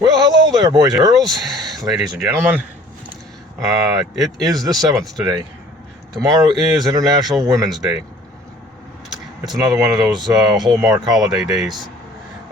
Well, hello there, boys and girls, ladies and gentlemen. It is the 7th today. Tomorrow is International Women's Day. It's another one of those Hallmark holiday days.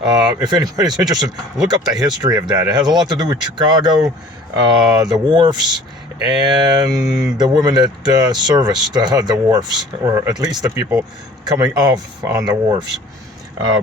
If anybody's interested, look up the history of that. It has a lot to do with Chicago, the wharfs, and the women that serviced the wharfs, or at least the people coming off on the wharfs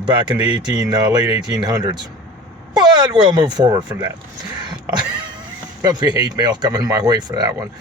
back in the late 1800s. But we'll move forward from that. There'll be hate mail coming my way for that one.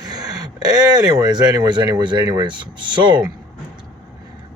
Anyways. So,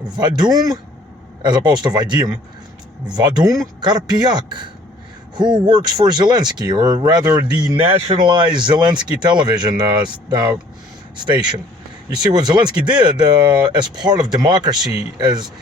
Vadum, as opposed to Vadim, Vadum Karpiak, who works for Zelensky, or rather the nationalized Zelensky television station. You see, what Zelensky did as part of democracy, as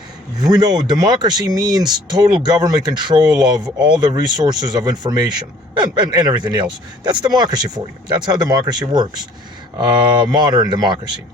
we know, democracy means total government control of all the resources of information and everything else. That's democracy for you. That's how democracy works. Modern democracy.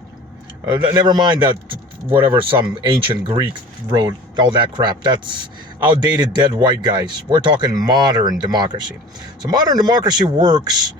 Never mind that whatever some ancient Greek wrote, all that crap. That's outdated, dead white guys. We're talking modern democracy. So modern democracy works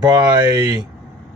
by,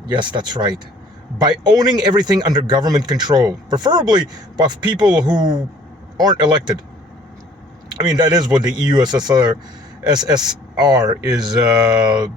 yes, that's right, by owning everything under government control, preferably by people who aren't elected. I mean, that is what the SSR is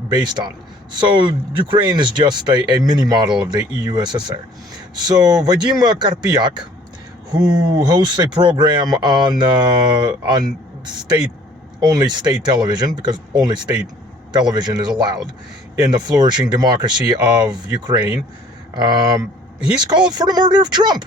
based on. So Ukraine is just a mini model of the USSR. So Vadim Karpiak, who hosts a program on only state television, because only state television is allowed in the flourishing democracy of Ukraine, he's called for the murder of Trump.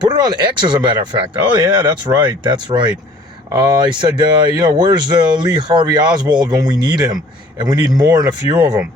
Put it on X, as a matter of fact. Oh, yeah, that's right. He said, where's Lee Harvey Oswald when we need him? And we need more than a few of them.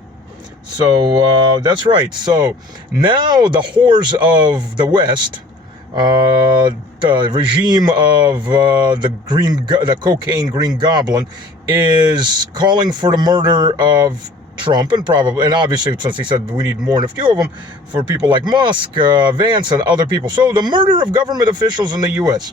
So, that's right. So, now the whores of the West, the regime of the cocaine Green Goblin, is calling for the murder of Trump, and obviously, since he said we need more than a few of them, for people like Musk, Vance, and other people. So the murder of government officials in the U.S.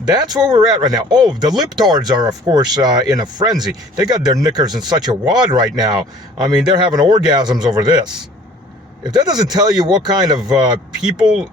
That's where we're at right now. Oh, the libtards are, of course, in a frenzy. They got their knickers in such a wad right now. I mean, they're having orgasms over this. If that doesn't tell you what kind of people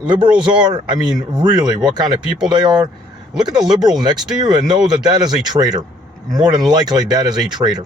liberals are, I mean, really, what kind of people they are, look at the liberal next to you and know that that is a traitor. More than likely, that is a traitor.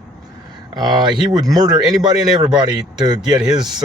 He would murder anybody and everybody to get his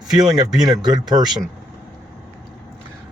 feeling of being a good person.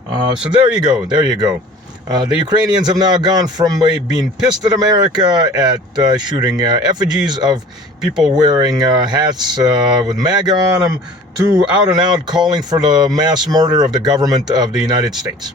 So there you go. The Ukrainians have now gone from being pissed at America, at shooting effigies of people wearing hats with MAGA on them, to out and out calling for the mass murder of the government of the United States.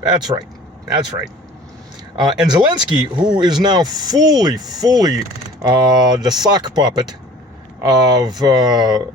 That's right. And Zelensky, who is now fully the sock puppet of the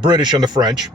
British and the French.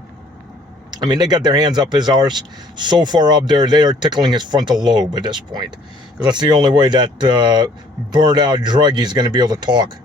I mean, they got their hands up his arse so far up there, they are tickling his frontal lobe at this point. Because that's the only way that burned out druggie is going to be able to talk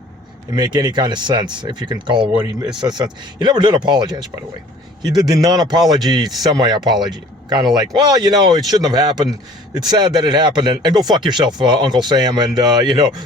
and make any kind of sense, if you can call what he says sense. He never did apologize, by the way. He did the non-apology, semi-apology. Kind of like, well, it shouldn't have happened. It's sad that it happened, and go fuck yourself, Uncle Sam, and,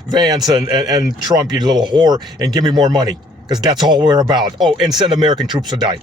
Vance and Trump, you little whore, and give me more money, because that's all we're about. Oh, and send American troops to die,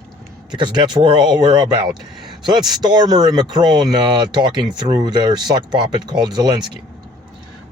because that's all we're about. So that's Starmer and Macron talking through their sock puppet called Zelensky.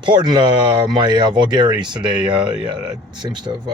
Pardon my vulgarities today. That seems to have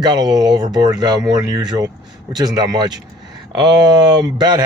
gone a little overboard more than usual, which isn't that much. Bad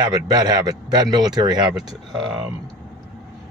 military habit. I've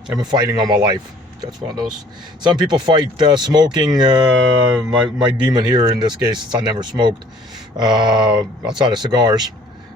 been fighting all my life. That's one of those. Some people fight smoking. My demon here in this case, since I never smoked, outside of cigars,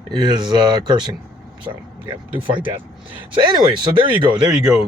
is cursing. So yeah, do fight that. So anyway, so there you go.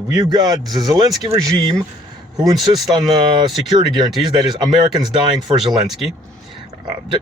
You got the Zelensky regime, who insists on security guarantees. That is, Americans dying for Zelensky.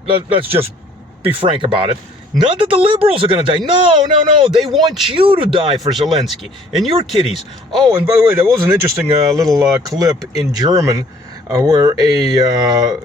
Let's just be frank about it. Not that the liberals are going to die. No. They want you to die for Zelensky and your kiddies. Oh, and by the way, there was an interesting little clip in German where a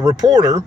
reporter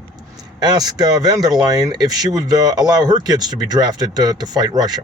asked van der Leyen if she would allow her kids to be drafted to fight Russia.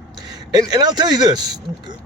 And I'll tell you this,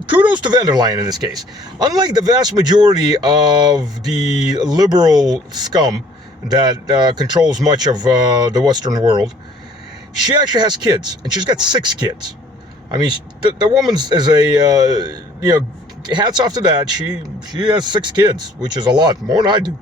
kudos to von der Leyen in this case. Unlike the vast majority of the liberal scum that controls much of the Western world, she actually has kids, and she's got 6 kids. I mean, the woman's is a, hats off to that. She has 6 kids, which is a lot, more than I do.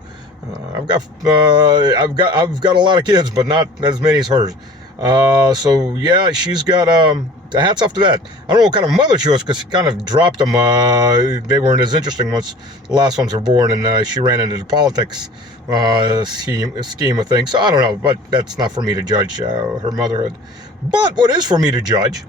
I've got a lot of kids, but not as many as hers. So yeah, she's got hats off to that. I don't know what kind of mother she was, because she kind of dropped them. They weren't as interesting once the last ones were born, and she ran into the politics scheme of things. So I don't know, but that's not for me to judge her motherhood. But what is for me to judge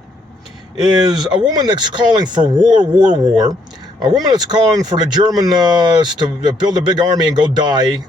is a woman that's calling for war. A woman that's calling for the Germans to build a big army and go die,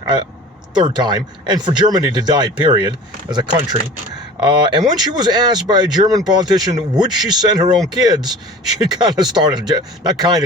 third time, and for Germany to die, period, as a country. And when she was asked by a German politician, would she send her own kids, she kind of started,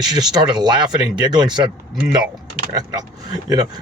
she just started laughing and giggling, said, no,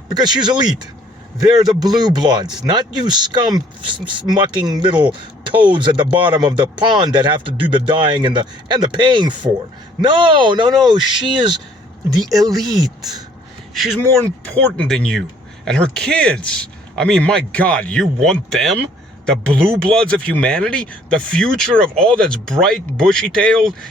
because she's elite. They're the blue bloods, not you scum-mucking little toads at the bottom of the pond that have to do the dying and the paying for. No, she is the elite. She's more important than you. And her kids, I mean, my God, you want them? The blue bloods of humanity? The future of all that's bright, bushy-tailed,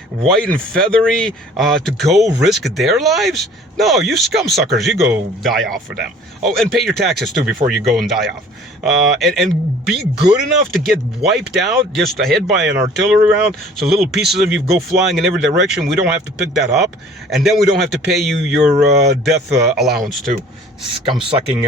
white and feathery, to go risk their lives? No, you scum suckers, you go die off for them. Oh, and pay your taxes, too, before you go and die off. And be good enough to get wiped out, just hit by an artillery round, so little pieces of you go flying in every direction. We don't have to pick that up. And then we don't have to pay you your death allowance, too. Scum-sucking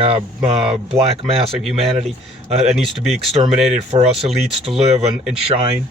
black mass of humanity that needs to be exterminated for us elites to live and shine.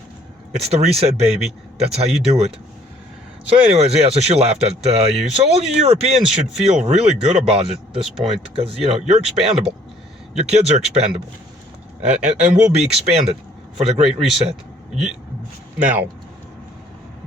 It's the reset, baby. That's how you do it. So anyways, yeah, so she laughed at you. So all you Europeans should feel really good about it at this point, because, you're expandable. Your kids are expandable. And will be expanded for the Great Reset. Now.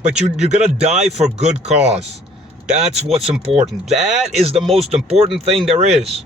But you're going to die for good cause. That's what's important. That is the most important thing there is.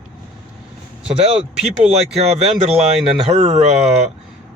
So that people like von der Leyen and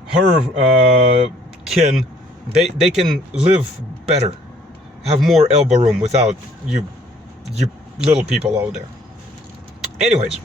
her kin, they can live better, have more elbow room without you little people out there. Anyways,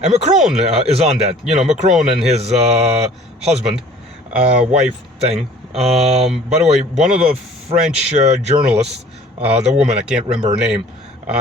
and Macron is on that. Macron and his husband, wife thing. By the way, one of the French journalists, the woman, I can't remember her name,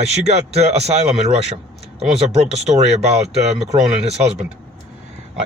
she got asylum in Russia. The ones that broke the story about Macron and his husband.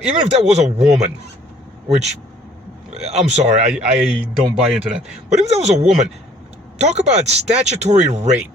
Even if that was a woman, which, I'm sorry, I don't buy into that. But if that was a woman, talk about statutory rape.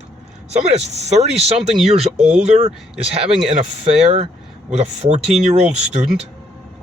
Somebody that's 30-something years older is having an affair with a 14-year-old student?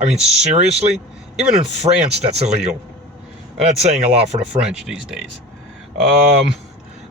I mean, seriously? Even in France, that's illegal. And that's saying a lot for the French these days.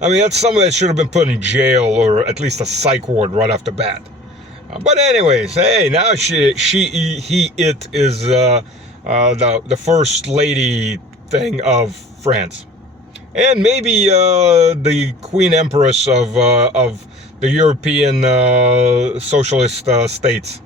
I mean, that's somebody that should have been put in jail or at least a psych ward right off the bat. But anyways, hey, now it is the first lady thing of France, and maybe the Queen Empress of the European socialist states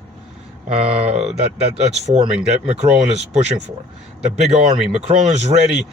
that's forming, that Macron is pushing for. The big army. Macron is ready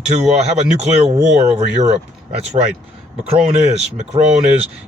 to have a nuclear war over Europe. That's right. Macron is.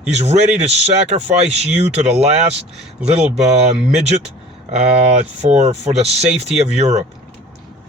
He's ready to sacrifice you to the last little midget for the safety of Europe.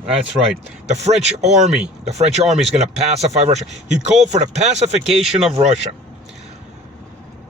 That's right. The French army is going to pacify Russia. He called for the pacification of Russia.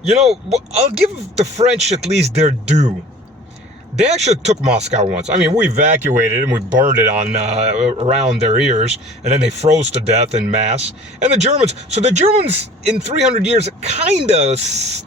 I'll give the French at least their due. They actually took Moscow once. I mean, we evacuated and we burned it on around their ears, and then they froze to death en masse. And the Germans in 300 years kind of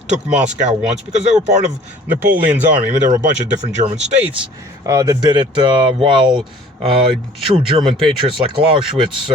took Moscow once because they were part of Napoleon's army. I mean, there were a bunch of different German states that did it while true German patriots like Clausewitz,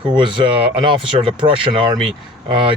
who was an officer of the Prussian army,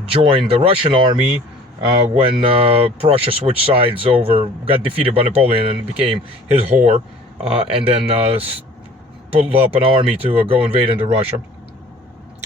joined the Russian army when Prussia switched sides got defeated by Napoleon and became his whore, and then pulled up an army to go invade into Russia.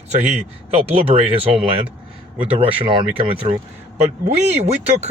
So he helped liberate his homeland with the Russian army coming through. But we took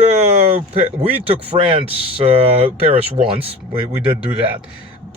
France, Paris once. We did do that.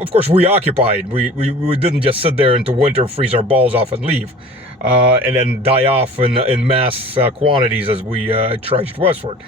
of course, we occupied. We didn't just sit there into winter, freeze our balls off, and leave, and then die off in mass quantities as we trudged westward.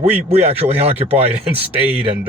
We actually occupied and stayed, and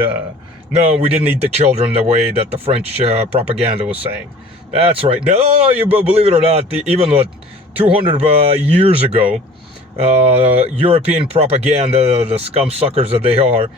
no, we didn't eat the children the way that the French propaganda was saying. That's right. No, you believe it or not, even 200 years ago, European propaganda, the scum suckers that they are,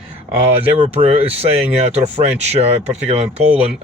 they were saying to the French, particularly in Poland,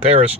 Paris,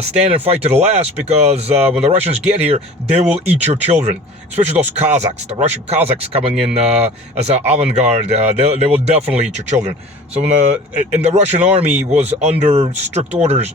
stand and fight to the last, because when the Russians get here, they will eat your children, especially those Cossacks, the Russian Cossacks coming in as an avant-garde. They will definitely eat your children. So when the Russian army was under strict orders,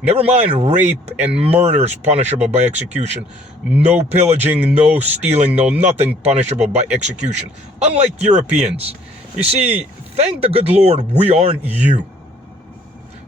never mind rape and murders punishable by execution. No pillaging, no stealing, no nothing punishable by execution. Unlike Europeans. You see, thank the good Lord we aren't you.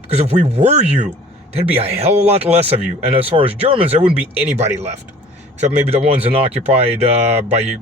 Because if we were you, there'd be a hell of a lot less of you. And as far as Germans, there wouldn't be anybody left. Except maybe the ones occupied by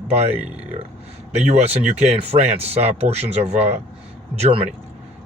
the US and UK and France portions of Germany.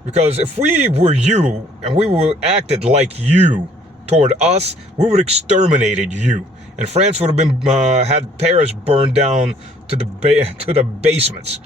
Because if we were you, and we were acted like you toward us, we would have exterminated you. And France would have been had Paris burned down to the basements,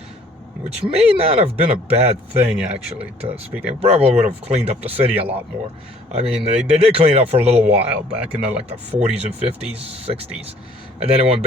which may not have been a bad thing, actually, to speak. It probably would have cleaned up the city a lot more. I mean, they did clean it up for a little while, back in the 40s and 50s, 60s. And then it went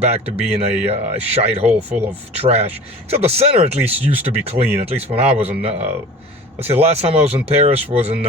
back to being a shite hole full of trash. Except the center at least used to be clean, at least when I was in... let's see, the last time I was in Paris was in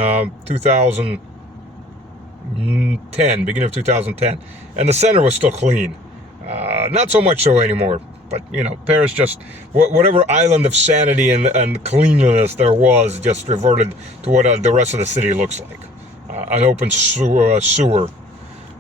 2010, beginning of 2010. And the center was still clean. Not so much so anymore. But, Paris just... Whatever island of sanity and cleanliness there was just reverted to what the rest of the city looks like. An open sewer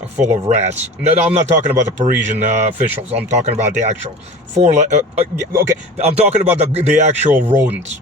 full of rats. No, I'm not talking about the Parisian officials. I'm talking about the actual okay, I'm talking about the actual rodents.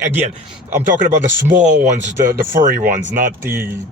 Again, I'm talking about the small ones, the furry ones, not the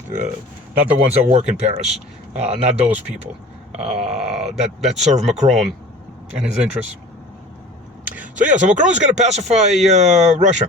ones that work in Paris. Not those people that serve Macron and his interests. So Macron's going to pacify Russia.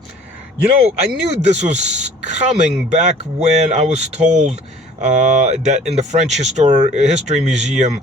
I knew this was coming back when I was told that in the French History Museum,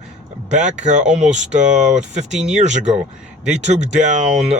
back almost 15 years ago, they took down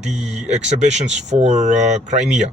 the exhibitions for Crimea.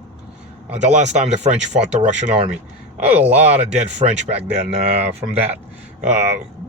The last time the French fought the Russian army. There was a lot of dead French back then from that.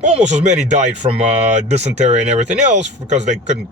Almost as many died from dysentery and everything else because they couldn't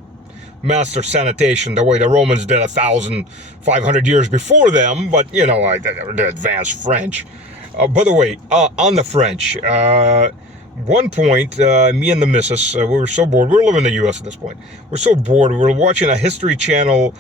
master sanitation the way the Romans did 1,500 years before them. But, they're advanced French. By the way, on the French, one point, me and the missus, we were so bored. We were living in the U.S. at this point. We're so bored. We were watching a History Channel,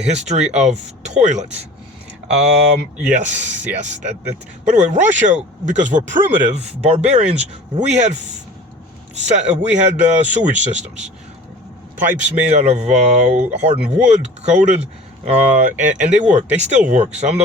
history of toilets. Yes. By the way, Russia, because we're primitive barbarians, we had sewage systems, pipes made out of hardened wood, coated, and they work. They still work. Some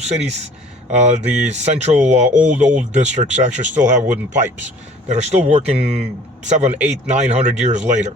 cities. The central old districts actually still have wooden pipes that are still working 700, 800, 900 years later.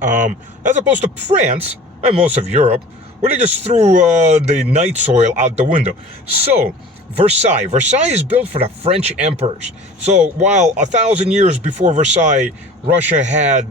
As opposed to France and most of Europe, where they just threw the night soil out the window. So, Versailles is built for the French emperors. So, while 1,000 years before Versailles, Russia had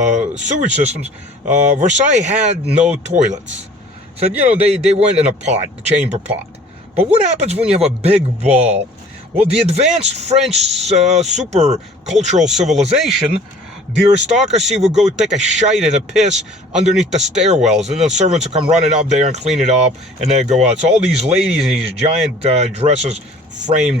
sewage systems, Versailles had no toilets. So, they went in a pot, the chamber pot. But what happens when you have a big ball? Well, the advanced French super cultural civilization, the aristocracy would go take a shite and a piss underneath the stairwells, and the servants would come running up there and clean it up, and then go out. So all these ladies in these giant dresses, frame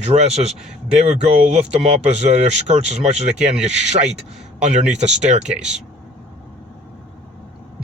dresses, they would go lift them up as their skirts as much as they can and just shite underneath the staircase.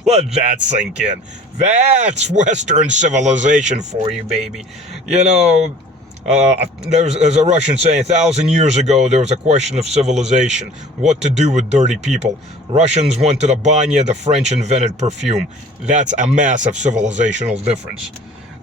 Let that sink in. That's Western civilization for you, baby. There's a Russian saying, 1,000 years ago, there was a question of civilization. What to do with dirty people. Russians went to the banya, the French invented perfume. That's a massive civilizational difference.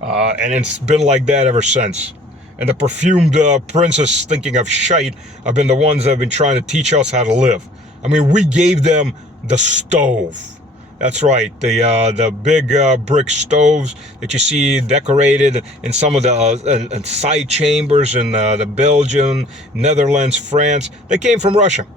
And it's been like that ever since. And the perfumed princes thinking of shite have been the ones that have been trying to teach us how to live. I mean, we gave them the stove. That's right. The big brick stoves that you see decorated in some of the side chambers in the Belgium, Netherlands, France, they came from Russia.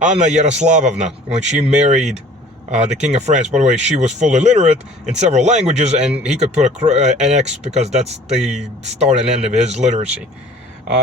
Anna Yaroslavovna, when she married the King of France, by the way, she was fully literate in several languages, and he could put an X because that's the start and end of his literacy.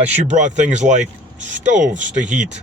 She brought things like stoves to heat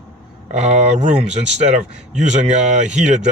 rooms instead of using heated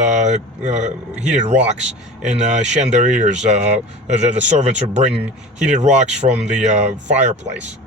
rocks in chandeliers. The servants would bring heated rocks from the fireplace.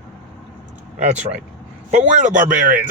That's right. But we're the barbarians.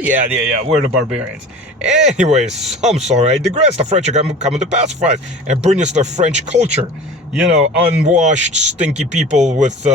Yeah, we're the barbarians. Anyways, I'm sorry, I digress. The French are coming to pacify us and bring us their French culture. You know, unwashed, stinky people with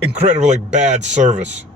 incredibly bad service.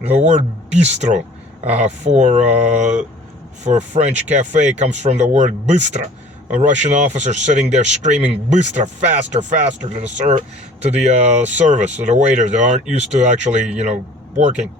The word bistro for French cafe comes from the word bystra. A Russian officer sitting there screaming "Bystra, faster, faster" to the service, to the waiters that aren't used to actually, working.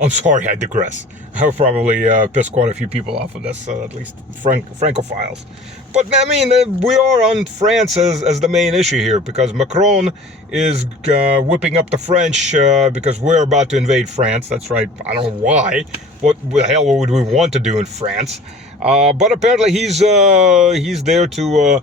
I'm sorry, I digress. I'll probably piss quite a few people off of this, at least Francophiles. But I mean, we are on France as the main issue here, because Macron is whipping up the French because we're about to invade France. That's right. I don't know why. What the hell would we want to do in France? But apparently he's there to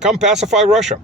come pacify Russia.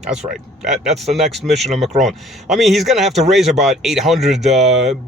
That's right. That's the next mission of Macron. I mean, he's going to have to raise about $800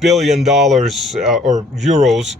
billion or euros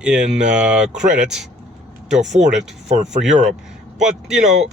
in credit to afford it for Europe. But,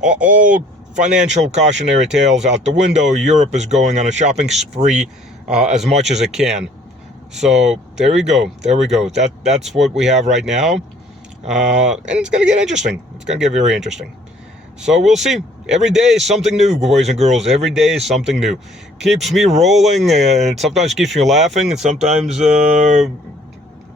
all financial cautionary tales out the window. Europe is going on a shopping spree as much as it can. So there we go. That's what we have right now. And it's going to get interesting. It's going to get very interesting. So we'll see. Every day is something new, boys and girls. Every day is something new. Keeps me rolling, and sometimes keeps me laughing, and sometimes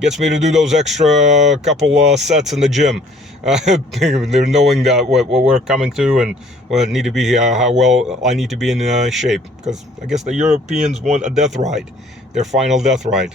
gets me to do those extra couple sets in the gym. They're knowing that what we're coming to and what I need to be, how well I need to be in shape. Because I guess the Europeans want a death ride, their final death ride.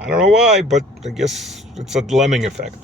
I don't know why, but I guess it's a lemming effect.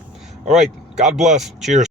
All right. God bless. Cheers.